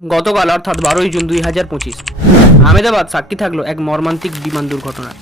গতকাল অর্থাৎ 12ই জুন 2025 আহমেদাবাদ সাক্ষী থাকলো এক মর্মান্তিক বিমান দুর্ঘটনার।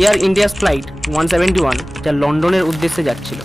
এয়ার ইন্ডিয়াস ফ্লাইট 171 যা লন্ডনের উদ্দেশ্যে যাচ্ছিল,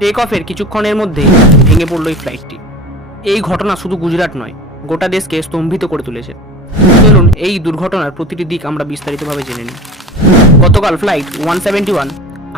টেক অফের কিছুক্ষণের মধ্যেই ভেঙে পড়ল এই ফ্লাইটটি। এই ঘটনা শুধু গুজরাট নয়, গোটা দেশকে স্তম্ভিত করে তুলেছে। চলুন এই দুর্ঘটনার প্রতিটি দিক আমরা বিস্তারিতভাবে জেনে নিই। গতকাল ফ্লাইট 171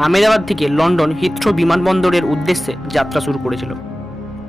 আহমেদাবাদ থেকে লন্ডন হিথ্রো বিমানবন্দরের উদ্দেশ্যে যাত্রা শুরু করেছিল,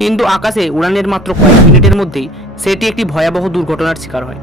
কিন্তু আকাশে উড়ানের মাত্র কয়েক মিনিটের মধ্যেই সেটি একটি ভয়াবহ দুর্ঘটনার শিকার হয়।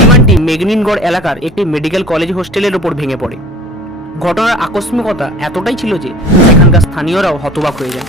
বিমানটি মেগনিনগড় এলাকার একটি মেডিকেল কলেজ হোস্টেলের ওপর ভেঙে পড়ে। ঘটনার আকস্মিকতা এতটাই ছিল যে এখানকার স্থানীয়রাও হতবাক হয়ে যায়।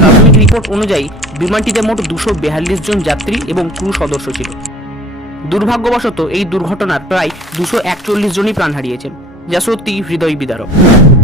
প্রাথমিক রিপোর্ট অনুযায়ী বিমানটিতে মোট 242 জন যাত্রী এবং ক্রু সদস্য ছিল। দুর্ভাগ্যবশত এই দুর্ঘটনার প্রায় 241 জনই প্রাণ হারিয়েছেন, যা সত্যি হৃদয় বিদারক।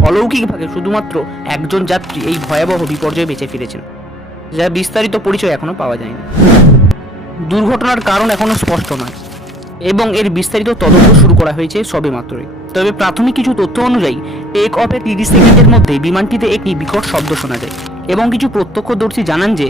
অলৌকিকভাবে শুধুমাত্র একজন যাত্রী এই ভয়াবহ বিপর্যয়ে বেঁচে ফিরেছেন, যার বিস্তারিত পরিচয় এখনো পাওয়া যায়নি। দুর্ঘটনার কারণ এখনো স্পষ্ট নয় এবং এর বিস্তারিত তদন্ত শুরু করা হয়েছে সবেমাত্রই। তবে প্রাথমিক কিছু তথ্য অনুযায়ী টেক অফের 30 সেকেন্ডের মধ্যে বিমানটিতে একটি বিকট শব্দ শোনা যায় এবং কিছু প্রত্যক্ষদর্শী জানান যে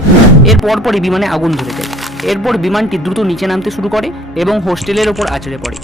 এর পরপরই বিমানে আগুন ধরে যায়। এরপর বিমানটি দ্রুত নিচে নামতে শুরু করে এবং হোস্টেলের ওপর আছড়ে পড়ে।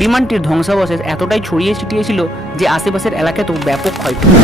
বিমানটির ধ্বংসাবশেষ এতটাই ছড়িয়ে ছিটিয়েছিল যে আশেপাশের এলাকাতেও ব্যাপক ক্ষয়ক্ষতি।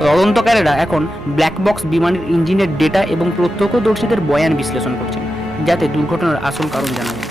তদন্তকারীরা এখন ব্ল্যাক বক্স বিমানের ইঞ্জিনের ডেটা এবং প্রত্যক্ষদর্শীদের বয়ান বিশ্লেষণ করছেন, যাতে দুর্ঘটনার আসল কারণ জানা যায়।